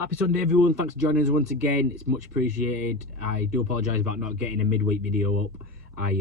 Happy Sunday everyone, thanks for joining us once again, it's much appreciated. I do apologise about not getting a midweek video up. I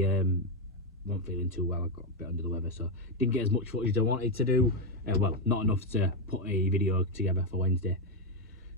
wasn't feeling too well, I got a bit under the weather, so didn't get as much footage as I wanted to do. Well, not enough to put a video together for Wednesday.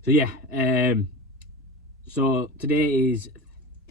So yeah, so today is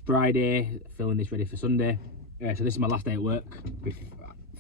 Friday, filming this ready for Sunday. So this is my last day at work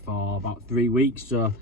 for about 3 weeks, so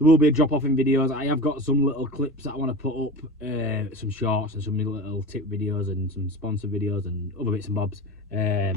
there will be a drop off in videos. I have got some little clips that I want to put up, some shorts and some little tip videos and some sponsor videos and other bits and bobs that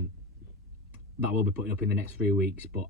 we'll be putting up in the next 3 weeks. But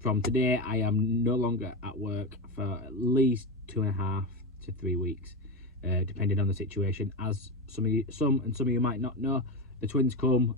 from today, I am no longer at work for at least 2.5 to 3 weeks, depending on the situation. As some of you might not know, the twins come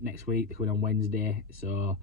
next week. They're coming on Wednesday, so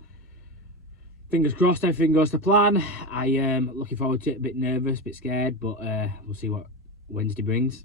fingers crossed everything goes to plan. I am looking forward to it, a bit nervous, a bit scared, but we'll see what Wednesday brings.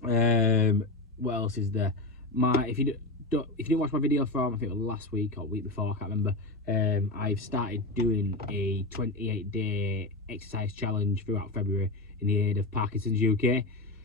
What else is there? If you didn't watch my video from, I think it was last week or week before, I can't remember, I've started doing a 28-day exercise challenge throughout February in the aid of Parkinson's UK.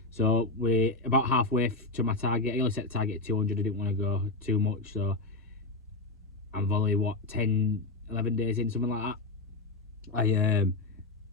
So we're about halfway to my target. I only set the target at 200, I didn't want to go too much, so I'm only, what, 11 days in, something like that.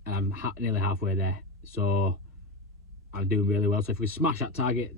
I'm nearly halfway there, so I'm doing really well. So if we smash that target,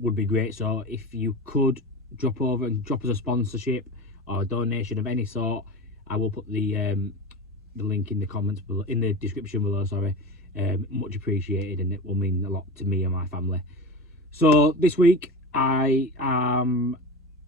would be great. So if you could drop over and drop us a sponsorship or a donation of any sort, I will put the link in the comments below, in the description below, sorry. Much appreciated, and it will mean a lot to me and my family. So this week we've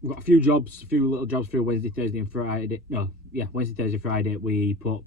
got a few little jobs through Wednesday, Thursday and Friday. No, yeah, Wednesday, Thursday, Friday. We put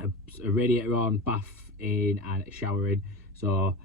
a radiator on, bath in and a shower in. So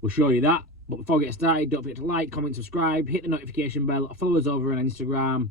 we'll show you that. But before we get started, don't forget to like, comment, subscribe, hit the notification bell, follow us over on Instagram.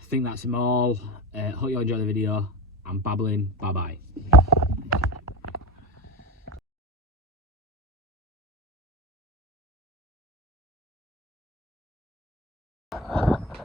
I think that's them all. Hope you enjoy the video. I'm babbling. Bye-bye.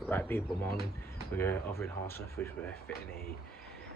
Right people, morning. We're over in Horseth, which we're fitting a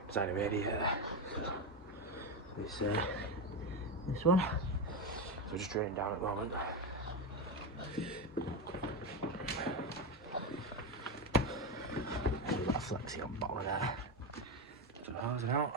designer radiator. This one. So we're just draining down at the moment. And we've got a flexi on bottom of there. So hose it out.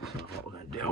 So what we're going to do.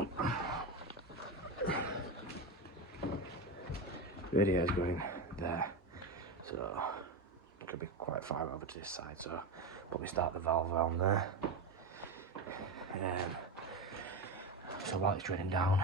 Radiator's going there. So could be quite far over to this side, so probably start the valve around there. So while it's draining down,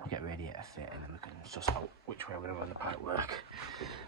we'll get radiator fit and then we can suss out which way we're going to run the pipe work.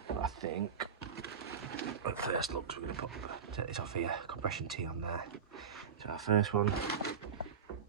But I think at first looks we're going to take this off here, compression T on there. So our first one,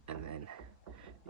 and then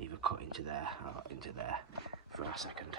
either cut into there or into there for our second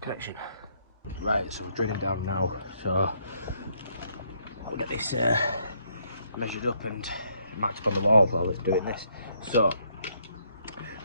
connection. Right, so we're drilling down now, so I'll get this measured up and marked on the wall while it's doing this. So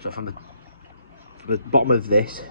from the bottom of this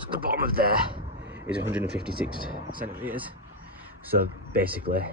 to the bottom of there is 156 centimetres. So basically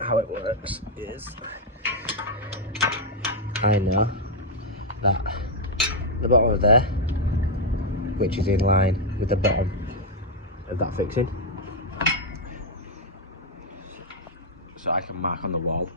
how it works is I know that the bottom of there, which is in line with the bottom of that fixing, so I can mark on the wall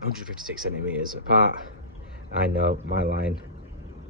156 centimetres apart. I know my line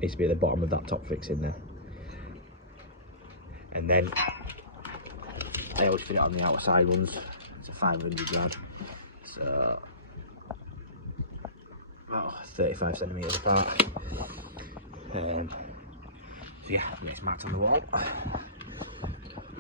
needs to be at the bottom of that top fixing there, and then I always fit it on the outside ones. It's a 500 yard, so about 35 centimetres apart. So yeah, it's marked on the wall.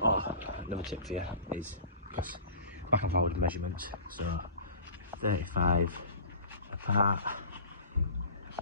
Oh, another tip for you is back and forward measurements. So 35 apart,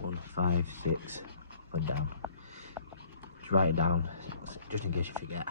1, 5, 6, and down. Just write it down, just in case you forget.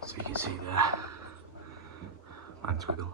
So you can see there, and squiggle,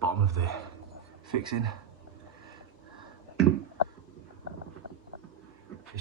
bottom of the fixing.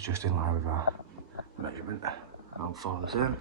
is just in line with our measurement. I'll follow the same.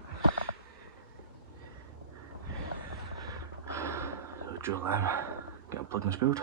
So drill them, get them plugged and screwed.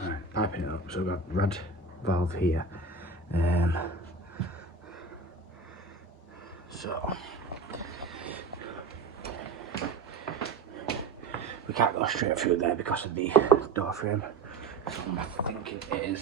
Right, piping it up, so we've got rad valve here. So we can't go straight through there because of the door frame. So I'm thinking it is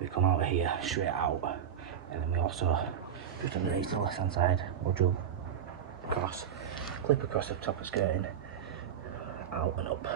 we come out of here straight out, and then we also just underneath the left hand side we'll drill across, clip across the top of skirting, out and up.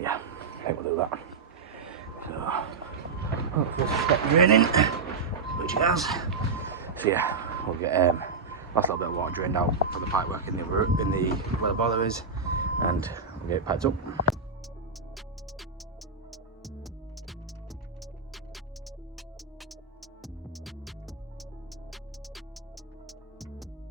Yeah, I think we'll do that. So hopefully it's stopped draining, which it has. So yeah, we'll get last little bit of water drained out from the pipe work in the where the boiler is, and we'll get it piped up.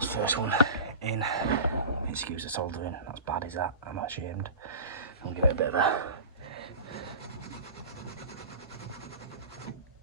First one in. Excuse the soldering, not as bad as that, I'm not ashamed. I'll give it a bit of a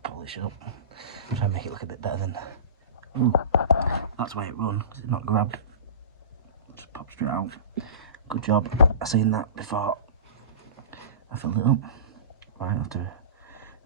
polish up. Try and make it look a bit better than. That's why it runs, it's not grabbed. Just pop straight out. Good job, I seen that before I filled it up. Right, I have to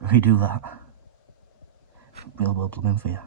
redo that. Real world plumbing for you.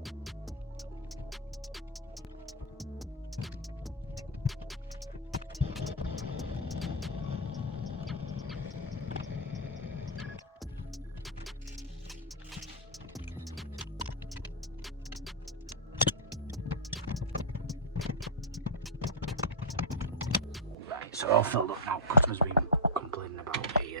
are all filled up now. Customers have been complaining about a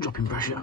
drop in pressure.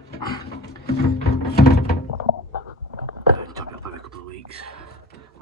Top it up every couple of weeks,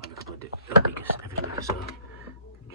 every couple of weeks, every week or so.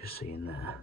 Just seeing there,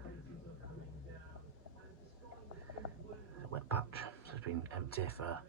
a wet patch. So it's been empty for a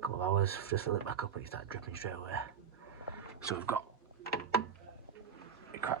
couple of hours. Just fill it back up and it started dripping straight away. So we've got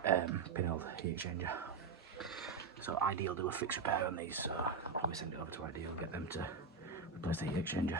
a pinhole heat exchanger. So Ideal do a fix repair on these, so I'll probably send it over to Ideal and get them to replace the heat exchanger.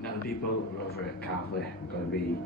Now the people we're over at Carfley, we're going to be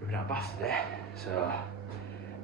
ripping out bath today, so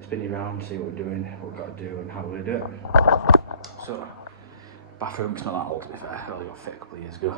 spinning around, see what we're doing, what we've got to do and how we're going to do it. So, bathroom's not that old to be fair, it only got fit a couple of years ago.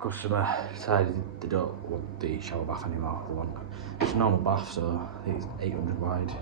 Customer decided they don't want the shower bath anymore, they want it's a normal bath, so I think it's 800 wide.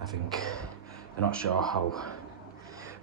I think they're not sure how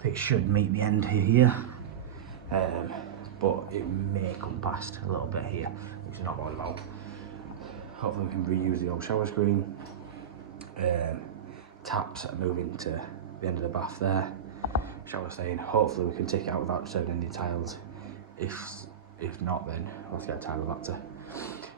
it should meet the end here. But it may come past a little bit here, which is not going well. Hopefully we can reuse the old shower screen. Taps are moving to the end of the bath there. Shower staying. Hopefully we can take it out without disturbing any tiles. If not, then we'll have to get a tiler back to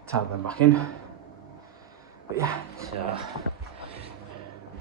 tile them back in. But yeah, so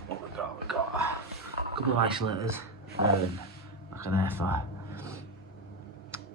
what we've got a couple of isolators back in there for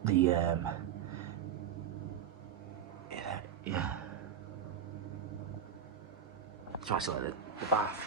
the so isolate the bath.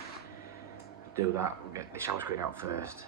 Do that, we'll get the shower screen out first,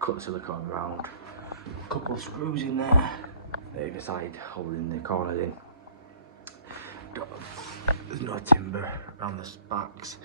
cut the silicone around, a couple of screws in there, either side holding the corners in. There's no timber around the backs.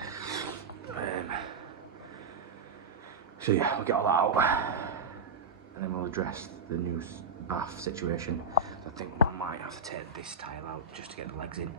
So yeah, we'll get all that out and then we'll address the new bath situation. So I think I might have to take this tile out just to get the legs in,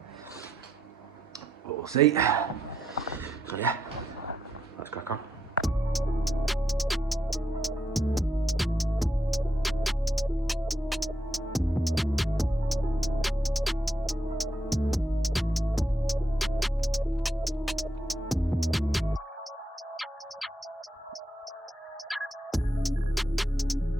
but we'll see. So yeah, let's crack on.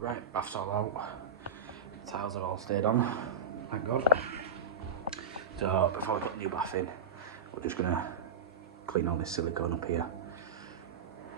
Right, bath's all out, tiles have all stayed on, thank God. So before we put the new bath in, we're just gonna clean all this silicone up here,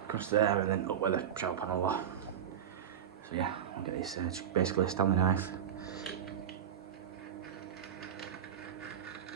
across there, and then up where the shower panel are. So yeah, we'll get this basically a Stanley knife.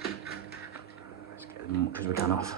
Let's get as much as we can off.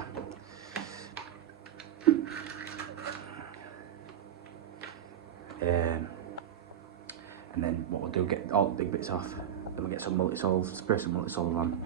And then what we'll do, get all the big bits off, then we'll get some multi-solve, spray some multi-solve on,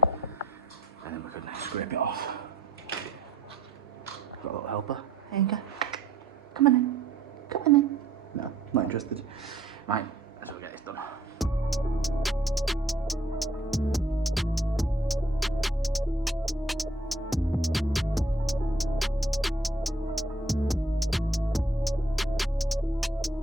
and then we can scrape it off. Got a little helper. There you go. Come on in. Come on in. No, not interested. Right, so we'll get this done.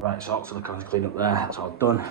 Right, so all silicone's cleaned up there, that's all done.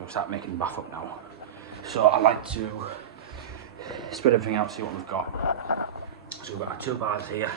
We'll start making the bath up now. So I like to spread everything out, see what we've got. So we've got our 2 bars here,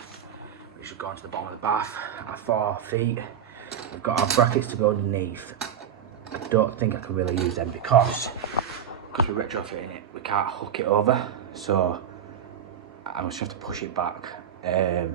which should go into the bottom of the bath. Our 4 feet. We've got our brackets to go underneath. I don't think I can really use them because we're retrofitting it, we can't hook it over. So I just have to push it back. I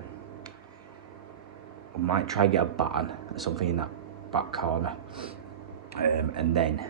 might try and get a batten or something in that back corner, and then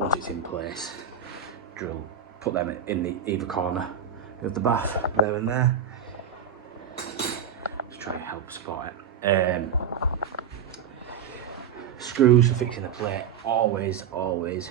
once it's in place, put them in the either corner of the bath, there and there. Let's try and help support it. Screws for fixing the plate, always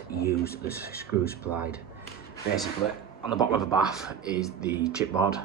use the screws supplied. Basically, on the bottom of a bath is the chipboard.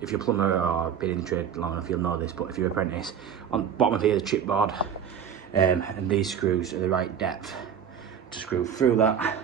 If you're a plumber or been in the trade long enough, you'll know this, but if you're an apprentice, on the bottom of here is the chipboard. And these screws are the right depth to screw through that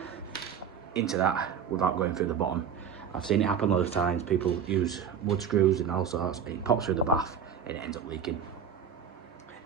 into that without going through the bottom. I've seen it happen loads of times. People use wood screws and all sorts, and it pops through the bath and it ends up leaking.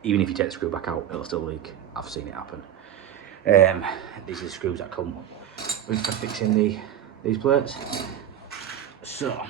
Even if you take the screw back out, it'll still leak. I've seen it happen. These are the screws that come for fixing these plates. So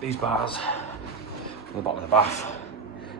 these bars on the bottom of the bath,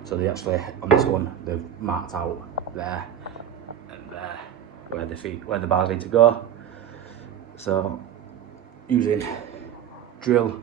so they actually, on this one, they've marked out there and there where the bars need to go. So using drill,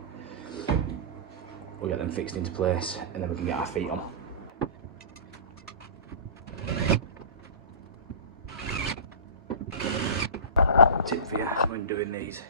we'll get them fixed into place and then we can get our feet on. Tip for you when doing these,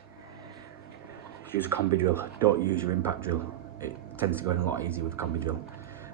use a combi drill. Don't use your impact drill. It tends to go in a lot easier with a combi drill.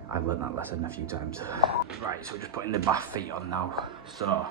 I've learned that lesson a few times. Right, so we're just putting the bath feet on now. So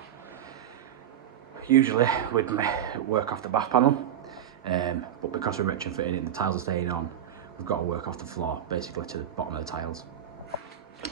usually we'd work off the bath panel, but because we're retrofitting it and the tiles are staying on, we've got to work off the floor, basically to the bottom of the tiles.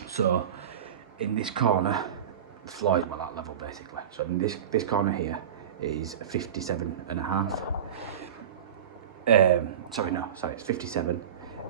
So in this corner, the floor is about that level basically. So in this corner here is 57.5. Sorry, it's 57,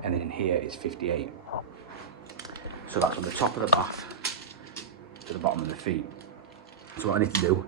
and then in here it's 58. So that's from the top of the bath to the bottom of the feet. So what I need to do,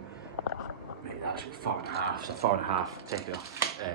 that's 4.5, so 4.5, take it off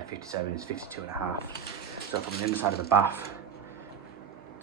57 is 52.5. So from the inside of the bath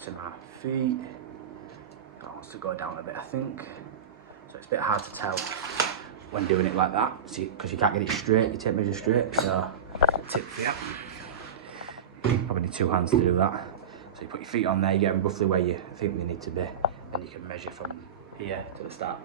to my feet, that wants to go down a bit, I think. So it's a bit hard to tell when doing it like that, because you can't get it straight, you tape measure straight. So tip for you, probably need 2 hands to do that. So you put your feet on there, you get them roughly where you think they need to be, then you can measure from here to the start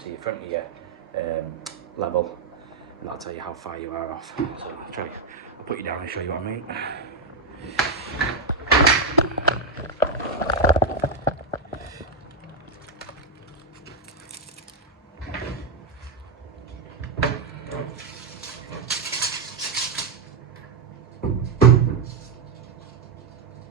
to your front of your level, and that'll tell you how far you are off. So I'll put you down and show you what I mean.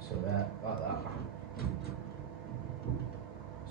So there, like that.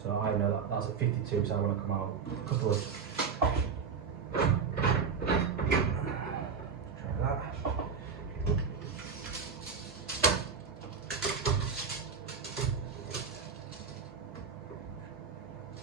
So I know that's at 52, so I want to come out a couple of. Try that.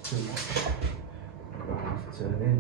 Too much. About half a turn in.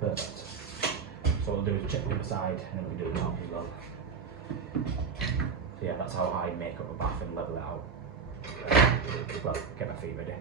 Perfect. So what we'll do is check the other side and then we'll do the top as well. So yeah, that's how I make up a bath and level it out. Well, get my feet ready.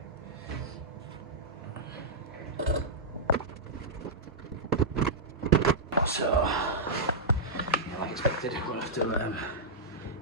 So, yeah, like expected, we'll have to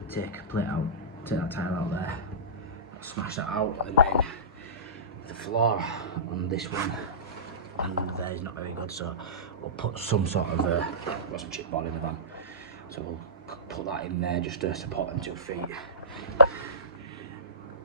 take a plate out, take that tile out there, smash that out, and then the floor on this one and there is not very good, so we'll put some sort of got some chipboard in the van, so we'll put that in there just to support them 2 feet.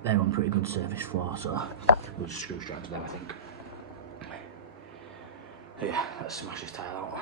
They're on pretty good surface floor, so we'll just screw straight to them, I think. So yeah, let's smash this tile out.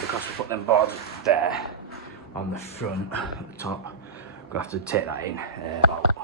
Because we put them boards there on the front at the top, we'll have to take that in about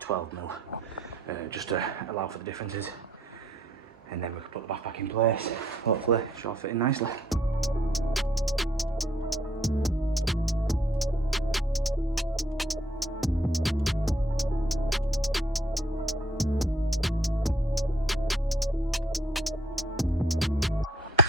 12mm, just to allow for the differences, and then we can put the bath back in place. Hopefully she'll fit in nicely.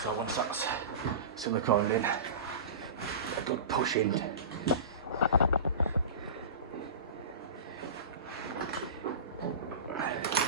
So once that's siliconed in, a good push in.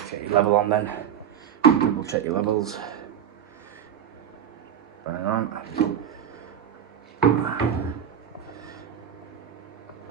Get your level on then. Double check your levels. Bang on.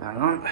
Bang on.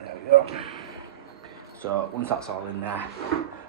There we go. So once that's all in there,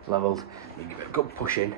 leveled, you give it a good push in,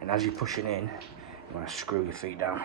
and as you're pushing in, you want to screw your feet down.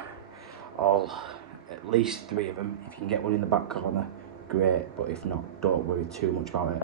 At least 3 of them. If you can get one in the back corner, great, but if not, don't worry too much about it.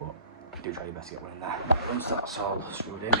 But do try your best to get one in there. Once that's all screwed in,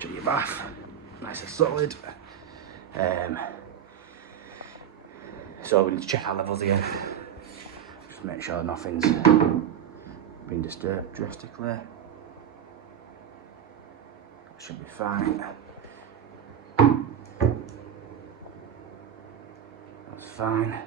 to your bath, nice and solid. So we need to check our levels again, just make sure nothing's been disturbed drastically. Should be fine. That's fine.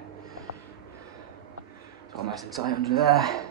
It's all nice and tight under there.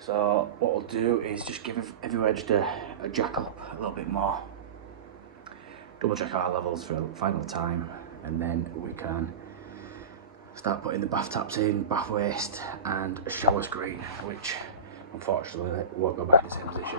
So what we'll do is just give everywhere just a jack up a little bit more. Double check our levels for the final time, and then we can start putting the bath taps in, bath waste and a shower screen, which unfortunately won't go back in the same position.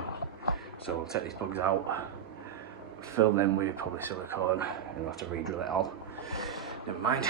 So we'll take these plugs out, fill them with probably silicone, and we'll have to re-drill it all. Never mind,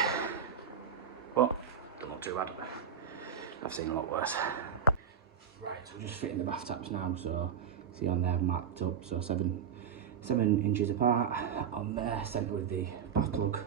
but don't look too bad. I've seen a lot worse. Right, so we're just fitting the bath taps now. So see on there marked up, so 7 inches apart on there, centre with the bath plug.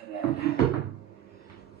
And then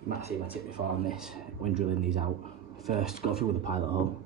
you might see my tip before on this, when drilling these out, first go through with a pilot hole.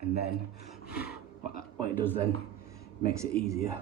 And then what it does then, makes it easier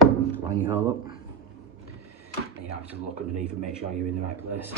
to line your hole up. And you have to look underneath and make sure you're in the right place.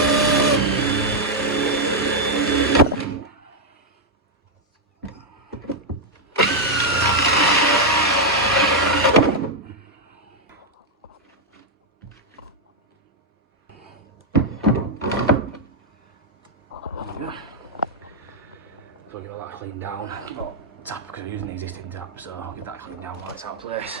So I'll give that clean down, well, tap because we're using the existing tap, so I'll give that clean down while it's out of place.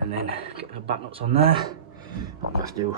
And then get the back nuts on there. I'm going to have to do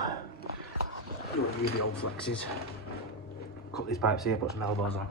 the old flexes. Cut these pipes here, put some elbows on.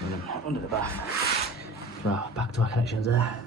And then under the bath. So back to our connections there.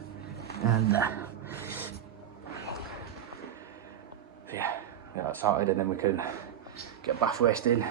And yeah, get that sorted, and then we can get bath waste in.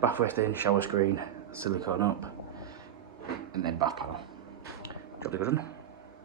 Bath waste in, shower screen, silicone up, and then bath panel. Job to go done.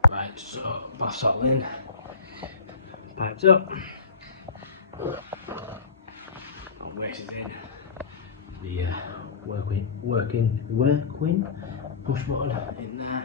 Right, so bath's all in, pipes up, waste is in, the working push button in there.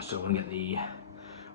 So we're gonna get the,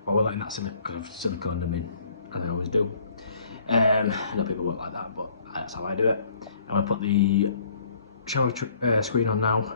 well, we're letting that silicone them in, as I always do. I know people work like that, but that's how I do it. I'm going to put the shower screen on now,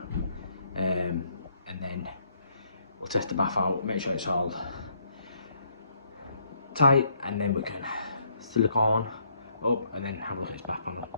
and then we'll test the bath out, make sure it's all tight, and then we can silicone up and then have a look at its bath panel.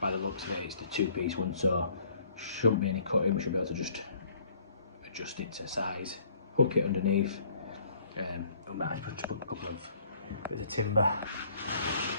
By the looks of it, it's the 2-piece one, so shouldn't be any cutting. We should be able to just adjust it to size, hook it underneath, and might put a couple of with the timber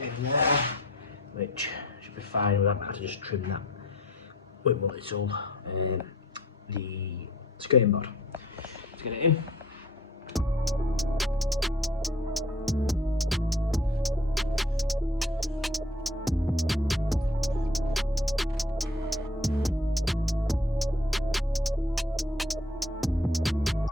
in there, which should be fine. We might have to just trim that with multi-tool, the skirting board to get it in.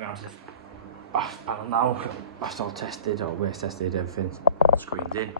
Around to the bath panel now. Bath's all tested, or waste tested, everything, screens in.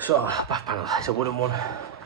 So bath panel, it's a wooden one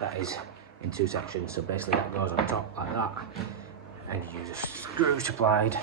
that is in 2 sections, so basically that goes on top like that, and you use a screw supplied,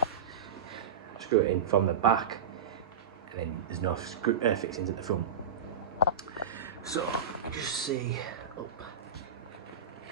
screw it in from the back, and then there's no screw fixings at the front. So you just see up,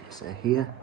say here,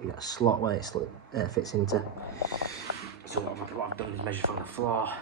you got a slot where it fits into. So what I've done is measure from the floor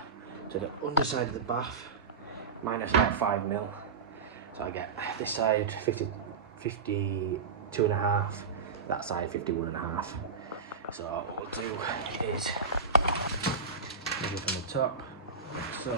to the underside of the bath, minus about 5 mil. So I get this side 50 52.5, that side 51.5. So what we'll do is measure from the top, like so.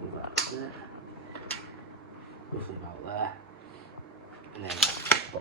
Move that there, roughly about there, and then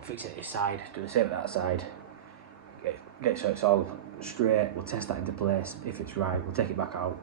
fix it this side, do the same with that side, get it so it's all straight. We'll test that into place. If it's right, we'll take it back out,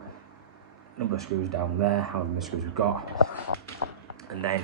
number of screws down there, however many screws we've got, and then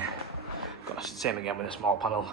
got the same again with a small panel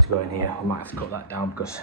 to go in here. We might have to cut that down because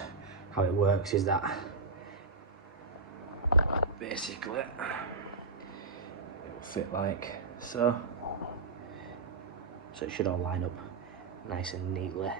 how it works is that basically it will fit like so. So it should all line up nice and neatly.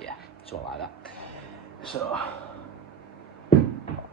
Yeah, something like that. So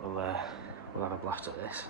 we'll have a blast at this.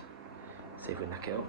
See if we knock it up.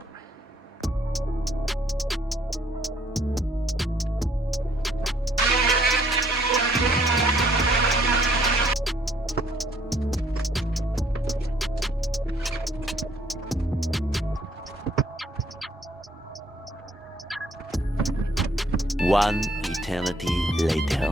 One eternity later.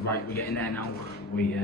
Right, we're getting there now. We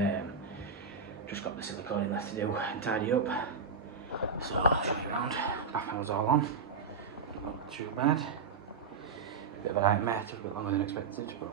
just got the silicone left to do and tidy up. So I'll show you around. Bath panel's all on. Not too bad. Bit of a nightmare, took a bit longer than expected, but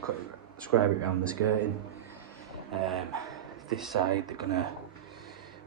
cut it, square it around the skirting. This side they're gonna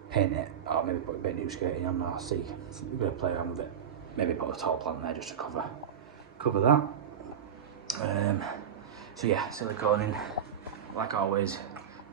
paint it, or maybe put a bit of new skirting on. I'll see. We're gonna play around with it. Maybe put a tall plant there just to cover that. So yeah, siliconing, like always,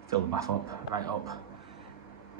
fill the bath up, right up,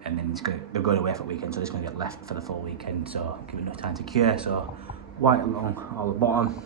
and then they're going away for the weekend, so it's going to get left for the full weekend, so give it enough time to cure. So white along all the bottom,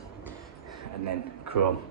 and then chrome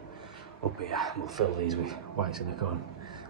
up here. We'll fill these with white silicone.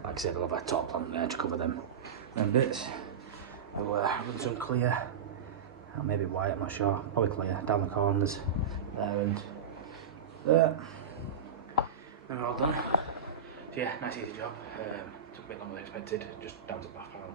Like I said, I'll have a top plant there to cover them bits. I'll run some clear, or maybe white, I'm not sure, probably clear, down the corners, there and there. And we're all done. So yeah, nice easy job. Took a bit longer than expected, just down to the bath panel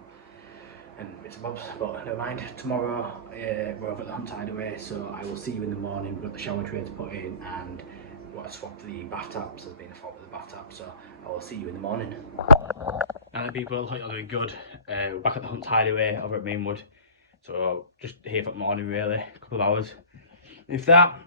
and bits and bobs, but never mind. Tomorrow we're over at the Hunt Hideaway, so I will see you in the morning. We've got the shower tray to put in and we've got to swap the bathtub, so there's been a fault with the bathtub, so I will see you in the morning. Now the people, hope you're doing good. We're back at the Hunt Hideaway over at Mainwood, so just here for the morning really, a couple of hours. If that,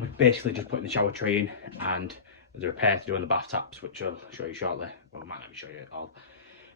we're basically just putting the shower tray in and there's a repair to do on the bathtubs, which I'll show you shortly. Well, I might not show you it all.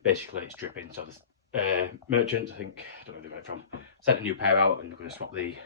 Basically, it's dripping. So the merchants, I think, I don't know where they got it from, sent a new pair out and we're going to swap the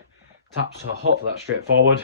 taps. So hopefully that's straightforward.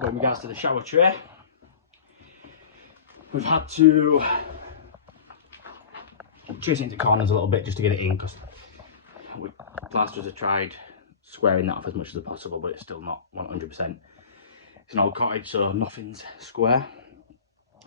But in regards to the shower tray, we've had to chase it into corners a little bit just to get it in, because plasters have tried squaring that off as much as possible, but it's still not 100%. It's an old cottage, so nothing's square,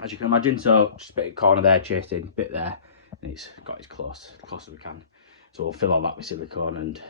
as you can imagine. So just a bit of corner there, chased in, bit there, and it's got as close as we can. So we'll fill all that with silicone and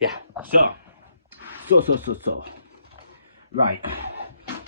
yeah. So right.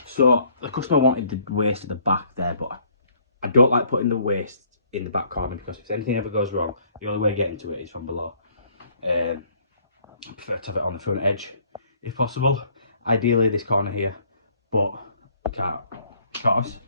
So the customer wanted the waste at the back there, but I don't like putting the waste in the back corner because if anything ever goes wrong, the only way to get into it is from below. I prefer to have it on the front edge if possible. Ideally this corner here, but we can't because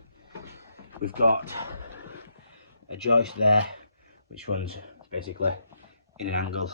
we've got a joist there which runs basically in an angle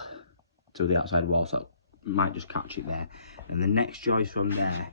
to the outside wall, so it might just catch it there, and the next joist from there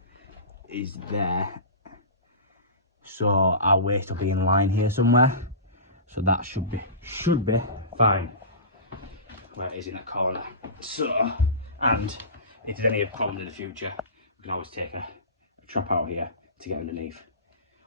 is there, so our waste will be in line here somewhere, so that should be fine where it is in that corner. So, and if there's any problem in the future, we can always take a trap out here to get underneath,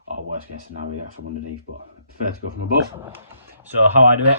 or worst case scenario from underneath, but I prefer to go from above. So how I do it,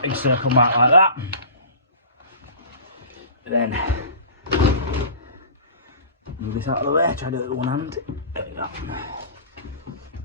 big circle mark like that, and then move this out of the way, try to do it with one hand, there we go,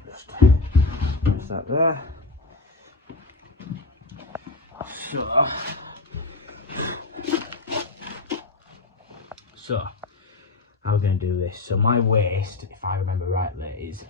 just that there. So how we're going to do this, so my waist, if I remember rightly, is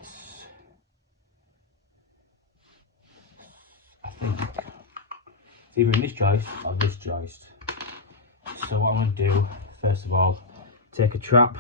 It's either in this joist or this joist. So what I'm going to do, first of all, take a trap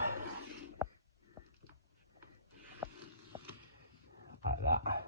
like that.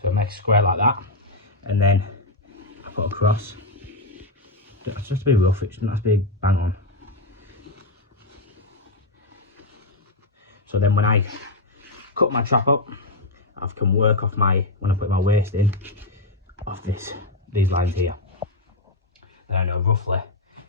So I make a square like that, and then I put across. It's just to be rough, it doesn't have to be bang on. So then when I cut my trap up, I can work off my, when I put my waste in, off these lines here. Then I know roughly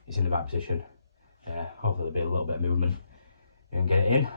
it's in the right position. Hopefully there'll be a little bit of movement and get it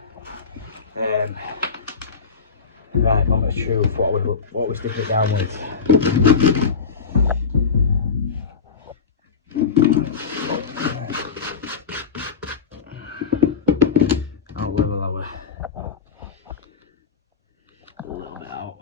in. Right, moment of truth, what we stick it down with. I'll level our a little bit out.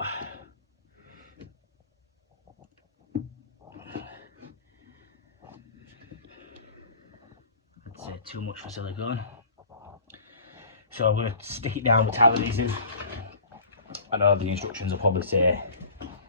I'd say too much for silicone. So I'm going to stick it down with tile adhesive. I know the instructions will probably say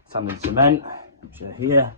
sand and cement, which are here.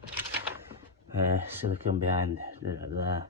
Silicone behind there.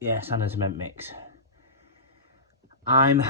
Yeah, sand and cement mix. I'm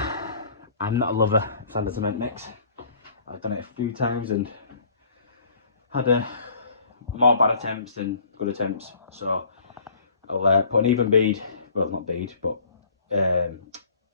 not a lover of sand and cement mix. I've done it a few times and had more bad attempts than good attempts. So I'll put an even bead, well not bead, but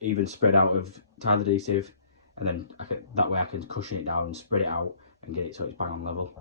even spread out of tile adhesive, and then that way I can cushion it down and spread it out and get it so it's bang on level.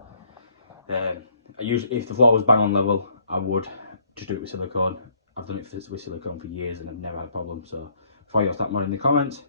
If the floor was bang on level, I would just do it with silicone. I've done it with silicone for years and I've never had a problem. So before you start more in the comments,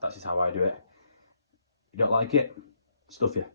that's just how I do it. If you don't like it, stuff you.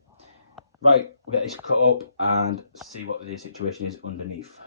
Right, we'll get this cut up and see what the situation is underneath.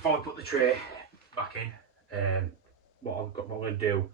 Before I put the tray back in, what I'm going to do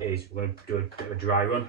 is we're going to do a bit of a dry run.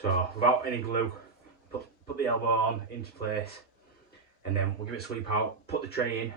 So without any glue, put the elbow on into place, and then we'll give it a sweep out, put the tray in,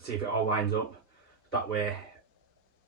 see if it all lines up. That way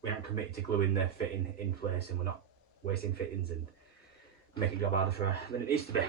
we aren't committed to gluing the fitting in place and we're not wasting fittings and making it job harder for her than it needs to be.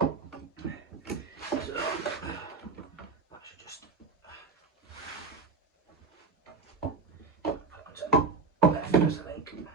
So that should just there first, I think.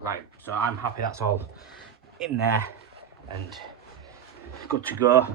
Right, so I'm happy that's all in there and good to go.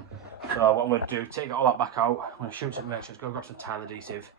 So what I'm going to do, take all that back out, I'm going to shoot some extras, go grab some tile adhesive,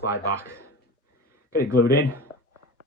glide back, get it glued in,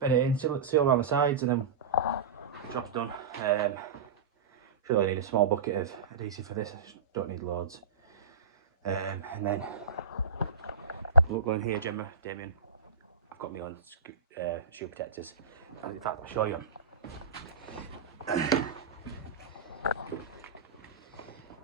bed it in, seal around the sides, and then job's done. Should only need a small bucket of adhesive for this, I just don't need loads. And then look, going here, Gemma, Damien, I've got my own shoe protectors. In fact, I'll show you.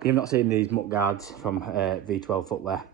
If you've not seen these muck guards from V12 Footwear,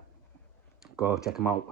go check them out.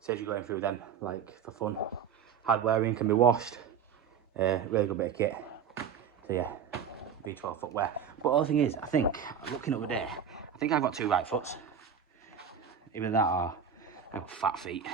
Save saves you going through them like for fun. Hardwaring can be washed. Really good bit of kit. So yeah, V12 footwear. But all the thing is, I think looking over there, I think I've got 2 right foots. Either that or I've got fat feet.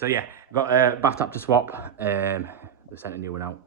So yeah, got a bathtub to swap. They sent a new one out.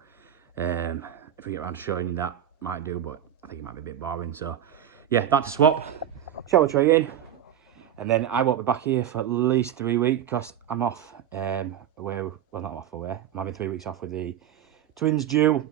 If we get around to showing you that, might do, but I think it might be a bit boring. So yeah, that to swap. Shower tray in. And then I won't be back here for at least 3 weeks because I'm off away. Well, not off away. I'm having 3 weeks off with the twins due.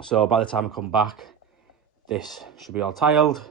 So by the time I come back, this should be all tiled.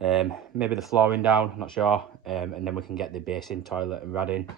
Maybe the flooring down, not sure. And then we can get the basin, toilet and rad in.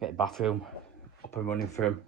Get the bathroom up and running for them.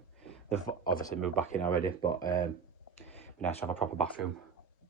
They've obviously moved back in already, but it'd be nice to have a proper bathroom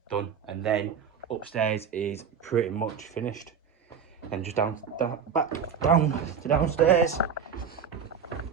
done. And then upstairs is pretty much finished. And just back down to downstairs,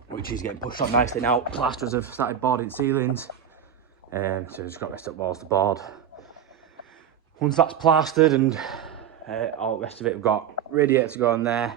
which is getting pushed on nicely now. Plasters have started boarding ceilings. So just got rest up walls to board. Once that's plastered and all the rest of it, we've got radiator to go on there,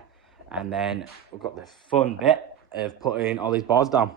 and then we've got the fun bit of putting all these boards down.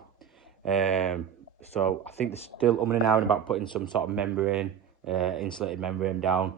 So I think they're still umming and ahhing about putting some sort of membrane, insulated membrane down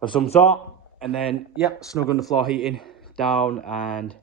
of some sort. And then, yeah, snug underfloor heating down, and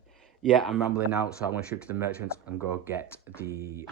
yeah, I'm rambling out, so I'm going to shoot to the merchants and go get the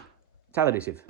tile adhesive.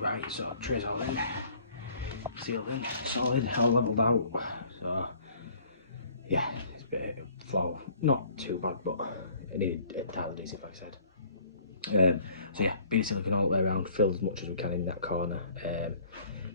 Right, so trays all in, sealed in, solid, all levelled out. So yeah, it's a bit of flow, not too bad, but it needed a tile adhesive, like I said. So yeah, bead silicone all the way around, filled as much as we can in that corner.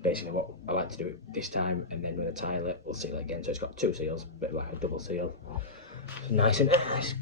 Basically what I like to do it this time, and then when I tile it, we'll seal it again. So it's got 2 seals, a bit like a double seal. So nice and nice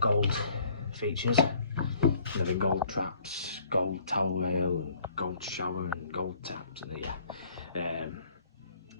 gold features. And then gold traps, gold towel rail, gold shower and gold taps, and yeah.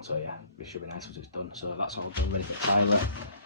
So yeah, it should be nice once it's done. So that's all done, ready for tiler.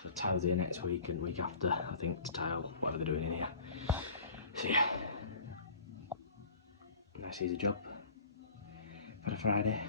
So tile's here next week and week after, I think, to tile whatever they're doing in here. So yeah, nice easy job for a Friday.